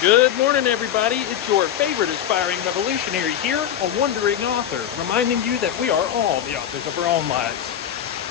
Good morning, everybody. It's your favorite aspiring revolutionary here, a wandering author, reminding you that we are all the authors of our own lives.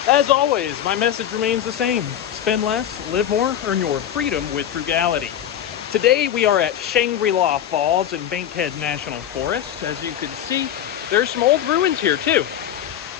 As always, my message remains the same. Spend less, live more, earn your freedom with frugality. Today we are at Shangri-La Falls in Bankhead National Forest. As you can see, there's some old ruins here too,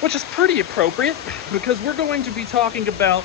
which is pretty appropriate because we're going to be talking about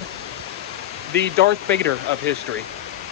the Darth Vader of history.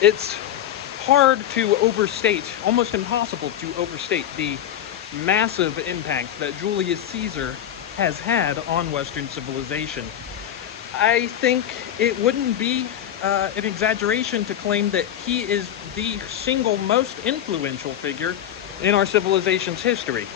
It's hard to overstate, almost impossible to overstate the massive impact that Julius Caesar has had on Western civilization. I think it wouldn't be an exaggeration to claim that he is the single most influential figure in our civilization's history.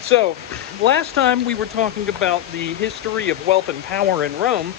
So, last time we were talking about the history of wealth and power in Rome.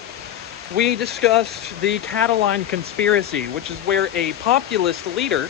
We discussed the Catiline conspiracy, which is where a populist leader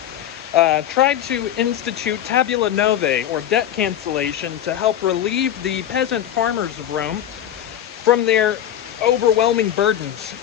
tried to institute tabula novae, or debt cancellation, to help relieve the peasant farmers of Rome from their overwhelming burdens.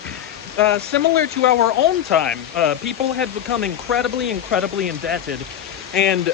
Similar to our own time, people had become incredibly indebted, and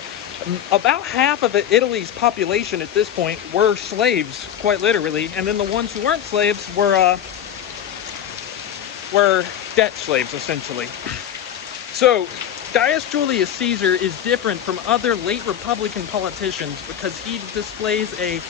about half of Italy's population at this point were slaves, quite literally, and then the ones who weren't slaves were debt slaves, essentially. So, Gaius Julius Caesar is different from other late Republican politicians because he displays a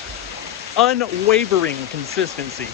unwavering consistency.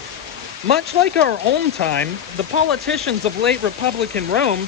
Much like our own time, the politicians of late Republican Rome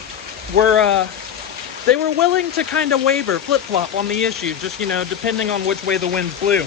were willing to kind of waver, flip-flop on the issue, just, depending on which way the winds blew.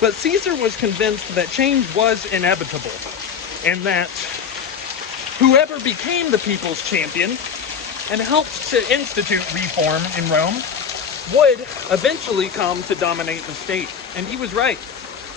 But Caesar was convinced that change was inevitable, and that whoever became the people's champion and helped to institute reform in Rome would eventually come to dominate the state. And he was right.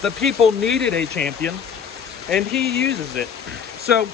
The people needed a champion, and he uses it. So,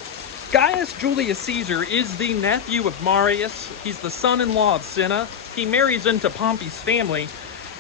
Gaius Julius Caesar is the nephew of Marius. He's the son-in-law of Cinna. He marries into Pompey's family,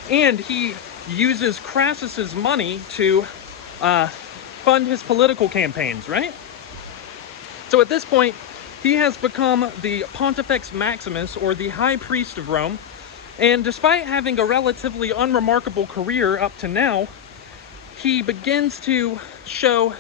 and he uses Crassus's money to fund his political campaigns, right? So at this point, he has become the Pontifex Maximus, or the High Priest of Rome, and despite having a relatively unremarkable career up to now, he begins to show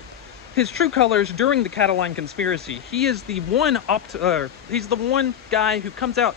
his true colors during the Catiline conspiracy. He is the one he's the one guy who comes out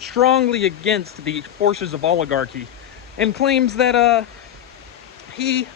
strongly against the forces of oligarchy, and claims that he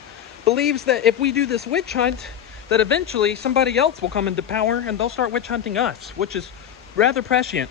believes that if we do this witch hunt, that eventually somebody else will come into power and they'll start witch hunting us, which is rather prescient.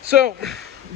So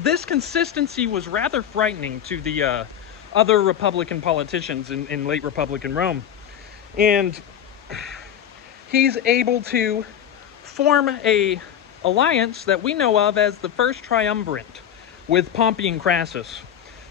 this consistency was rather frightening to the other Republican politicians in late Republican Rome. And he's able to form a alliance that we know of as the First Triumvirate with Pompey and Crassus.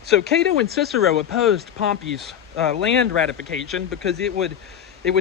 So Cato and Cicero opposed Pompey's land ratification because it would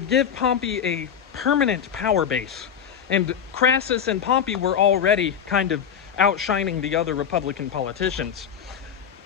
give Pompey a permanent power base. And Crassus and Pompey were already kind of outshining the other Republican politicians.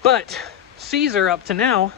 But Caesar, up to now,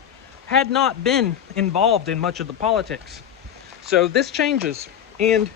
had not been involved in much of the politics. So this changes, and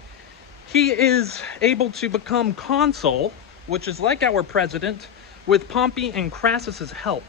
he is able to become consul, which is like our president, with Pompey and Crassus's help.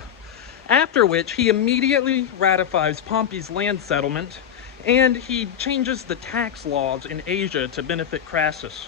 After which, he immediately ratifies Pompey's land settlement, and he changes the tax laws in Asia to benefit Crassus.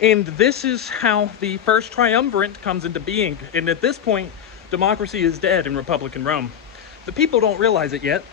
And this is how the First Triumvirate comes into being. And at this point, democracy is dead in Republican Rome. The people don't realize it yet.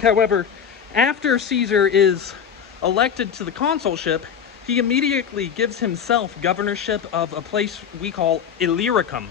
However, after Caesar is elected to the consulship, he immediately gives himself governorship of a place we call Illyricum,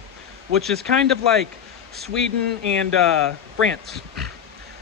which is kind of like Sweden and France.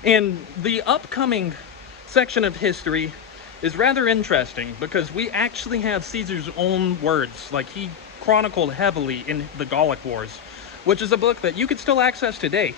And the upcoming section of history is rather interesting because we actually have Caesar's own words. Like, he chronicled heavily in the Gallic Wars, which is a book that you could still access today.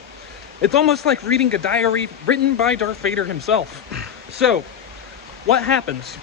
It's almost like reading a diary written by Darth Vader himself. So, what happens?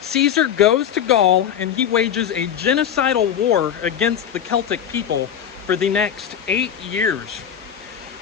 Caesar goes to Gaul and he wages a genocidal war against the Celtic people for the next 8 years.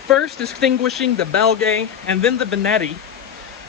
First extinguishing the Belgae and then the Veneti.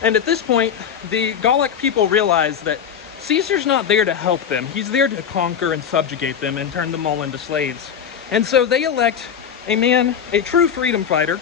And at this point, the Gallic people realize that Caesar's not there to help them. He's there to conquer and subjugate them and turn them all into slaves. And so they elect a man, a true freedom fighter,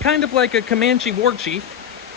kind of like a Comanche war chief,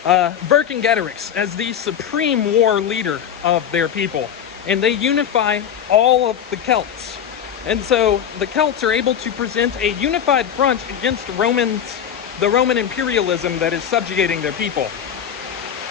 Vercingetorix, as the supreme war leader of their people. And they unify all of the Celts. And so the Celts are able to present a unified front against the Roman imperialism that is subjugating their people.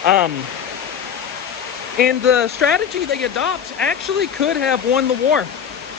And the strategy they adopt actually could have won the war.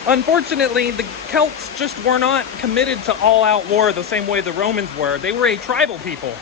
Unfortunately, the Celts just were not committed to all-out war the same way the Romans were. They were a tribal people.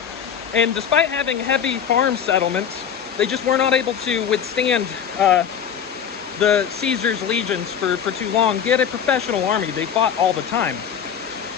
And despite having heavy farm settlements, they just were not able to withstand the Caesar's legions for too long. He had a professional army. They fought all the time.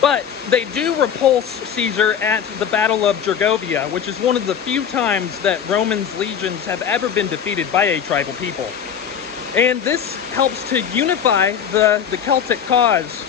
But they do repulse Caesar at the Battle of Gergovia, which is one of the few times that Romans' legions have ever been defeated by a tribal people. And this helps to unify the Celtic cause.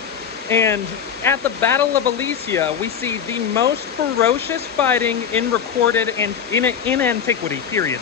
And at the Battle of Alesia, we see the most ferocious fighting in recorded and in antiquity, period.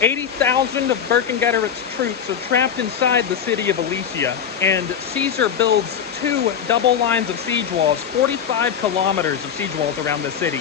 80,000 of Vercingetorix's troops are trapped inside the city of Alesia, and Caesar builds 2 double lines of siege walls, 45 kilometers of siege walls around the city,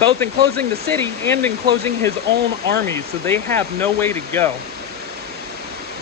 both enclosing the city and enclosing his own armies, so they have no way to go.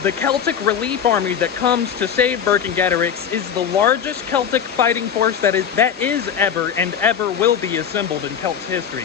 The Celtic relief army that comes to save Vercingetorix is the largest Celtic fighting force that is ever and ever will be assembled in Celt's history.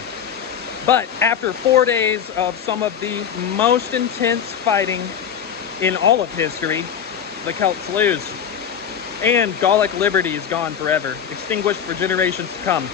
But after 4 days of some of the most intense fighting in all of history, the Celts lose. And Gallic liberty is gone forever, extinguished for generations to come.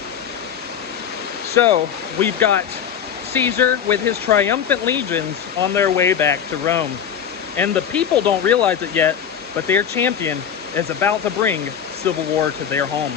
So we've got Caesar with his triumphant legions on their way back to Rome. And the people don't realize it yet, but their champion is about to bring civil war to their home.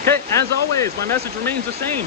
Okay, as always, my message remains the same.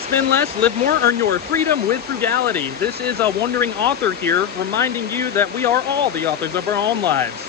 Spend less, live more, earn your freedom with frugality. This is a wandering author here, reminding you that we are all the authors of our own lives.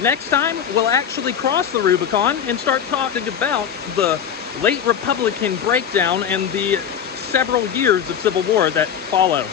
Next time, we'll actually cross the Rubicon and start talking about the late Republican breakdown and the several years of civil war that follow.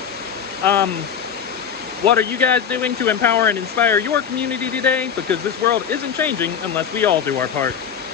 What are you guys doing to empower and inspire your community today? Because this world isn't changing unless we all do our part.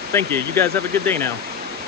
Thank you. You guys have a good day now.